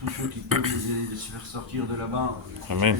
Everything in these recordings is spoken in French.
tous ceux qui peuvent les aider de se faire sortir de là-bas. Amen.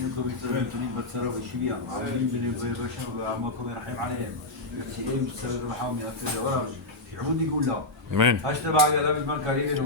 Amen.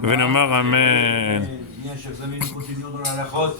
ונאמר אמן. Bien, chers amis, nous continuons dans la halachot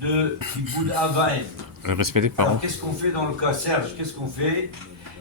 de Kiboud Avaim. Respect des Alors, parents. qu'est-ce qu'on fait dans le cas, Serge, qu'est-ce qu'on fait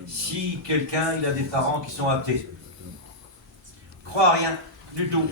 si quelqu'un il a des parents qui sont athées? Croit à rien du tout.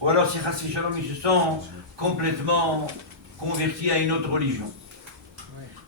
Ou alors si Chassid Shalom ils se sont complètement convertis à une autre religion.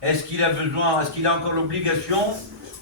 Est-ce qu'il a besoin, est-ce qu'il a encore l'obligation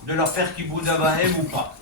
de leur faire Kiboud Avaim ou pas?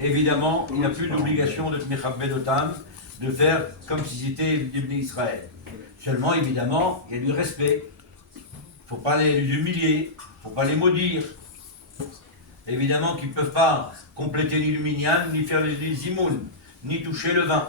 Évidemment, il n'a plus d'obligation de Mechabed Otam, de faire comme si c'était l'Ibn Israël. Seulement, évidemment, il y a du respect. Il ne faut pas les humilier, il ne faut pas les maudire. Évidemment qu'ils ne peuvent pas compléter ni le minyan, ni faire les zimoun, ni toucher le vin.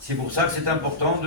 C'est pour ça que c'est important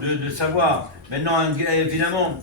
de savoir. Maintenant, évidemment,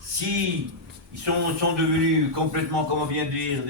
si ils sont devenus complètement, comme on vient de dire,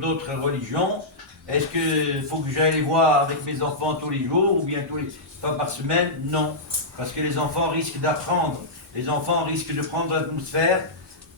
d'autres religions, est-ce qu'il faut que j'aille les voir avec mes enfants tous les jours ou bien tous les fois par semaine? Non, parce que les enfants risquent d'apprendre, les enfants risquent de prendre l'atmosphère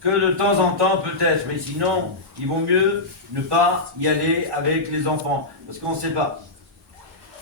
que de temps en temps peut-être, mais sinon il vaut mieux ne pas y aller avec les enfants, parce qu'on ne sait pas.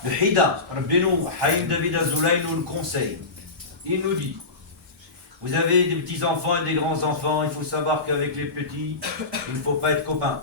Le Hida, Rabbeinu Haïm David Azoulay nous le conseille. Il nous dit, vous avez des petits-enfants et des grands-enfants, il faut savoir qu'avec les petits, il ne faut pas être copains.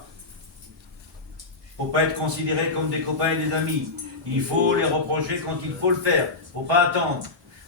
Il ne faut pas être considéré comme des copains et des amis. Il faut les reprocher quand il faut le faire. Il ne faut pas attendre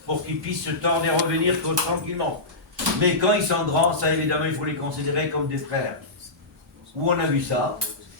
pour qu'ils puissent se tordre et revenir tranquillement. Mais quand ils sont grands, ça évidemment, il faut les considérer comme des frères. Où on a vu ça?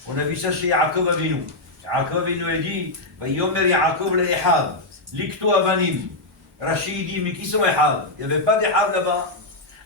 On a vu ça chez Yaakov Avinu. Yaakov Avinu a dit, Yomer Yaakov le Ehav, Likto Avanim. Rachid dit, mais qui sont Ehav? Il n'y avait pas d'Ehav là-bas.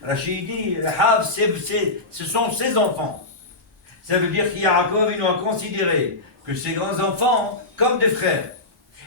Rachid dit, Ehav, ce sont ses enfants. Ça veut dire qu'Yaakov Avinu a considéré que ses grands-enfants comme des frères.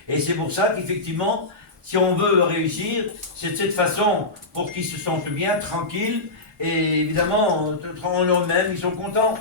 Et c'est pour ça qu'effectivement, si on veut réussir, c'est de cette façon pour qu'ils se sentent bien, tranquilles, et évidemment, en eux-mêmes, ils sont contents.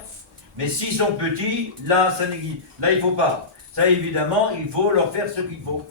Mais s'ils sont petits, là, ça n'existe. Là, il ne faut pas. Ça, évidemment, il faut leur faire ce qu'il faut.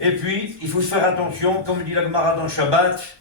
Et puis, il faut se faire attention, comme dit la Gemara dans Shabbat.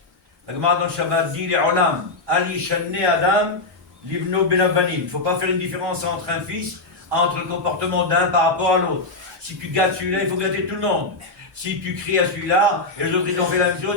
La Gemara dans Shabbat dit, les olam, ali shanne adam, livno benabanim. Il ne faut pas faire une différence entre un fils, entre le comportement d'un par rapport à l'autre. Si tu gâtes celui-là, il faut gâter tout le monde. Si tu cries à celui-là, et les autres ils ont fait la même chose,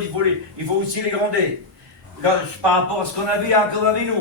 il faut aussi les gronder. Par rapport à ce qu'on a vu à Yaakov Avinu,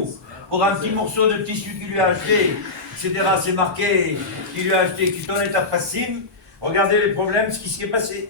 pour un petit morceau de tissu qu'il lui a acheté, etc., c'est marqué qu'il lui a acheté, qu'il t'en est à Passim, regardez les problèmes, ce qui s'est passé.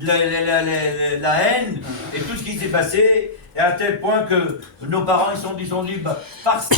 La haine et tout ce qui s'est passé, et à tel point que nos parents ils sont descendus par ce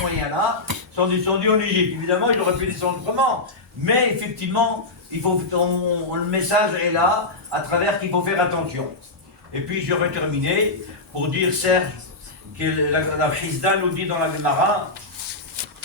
moyen-là, sont descendus en Égypte. Évidemment, ils auraient pu descendre autrement, mais effectivement, le message est là, à travers qu'il faut faire attention. Et puis j'aurais terminé pour dire, Serge, que la Chizda nous dit dans la Gemara,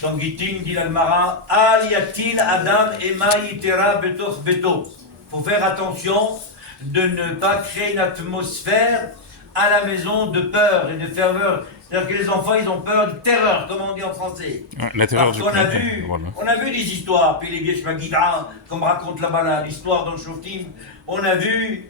dans Gittin dit la Gemara, Al yatil Adam ema yitera betoch beto. Il faut faire attention de ne pas créer une atmosphère à la maison de peur et de ferveur. C'est-à-dire que les enfants, ils ont peur de terreur, comme on dit en français. La terreur. Parce qu'on a vu des histoires, puis les Geshmagidra, comme raconte là-bas l'histoire dans le Shoftim, on a vu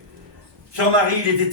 son mari, il était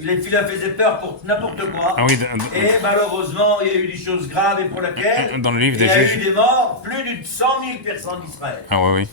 il a faisait peur pour n'importe quoi. Ah oui, et malheureusement, il y a eu des choses graves et pour lesquelles dans le livre il y des a juges. eu des morts, plus de 100 000 personnes d'Israël. Ah oui, oui.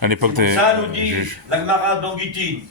À l'époque des Ça nous dit juges. la Gemara d'Ongitin.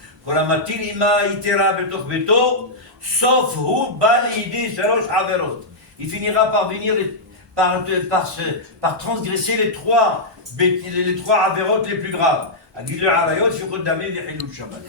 Sauf hu bal idi shalosh averot. Il finira par venir par transgresser les trois averot les plus graves. Agil arayot shukod damim v'chilul shabbat.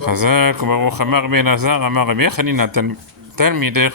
חזק וברוך אמר בן עזר אמר רבי חנינא תלמידי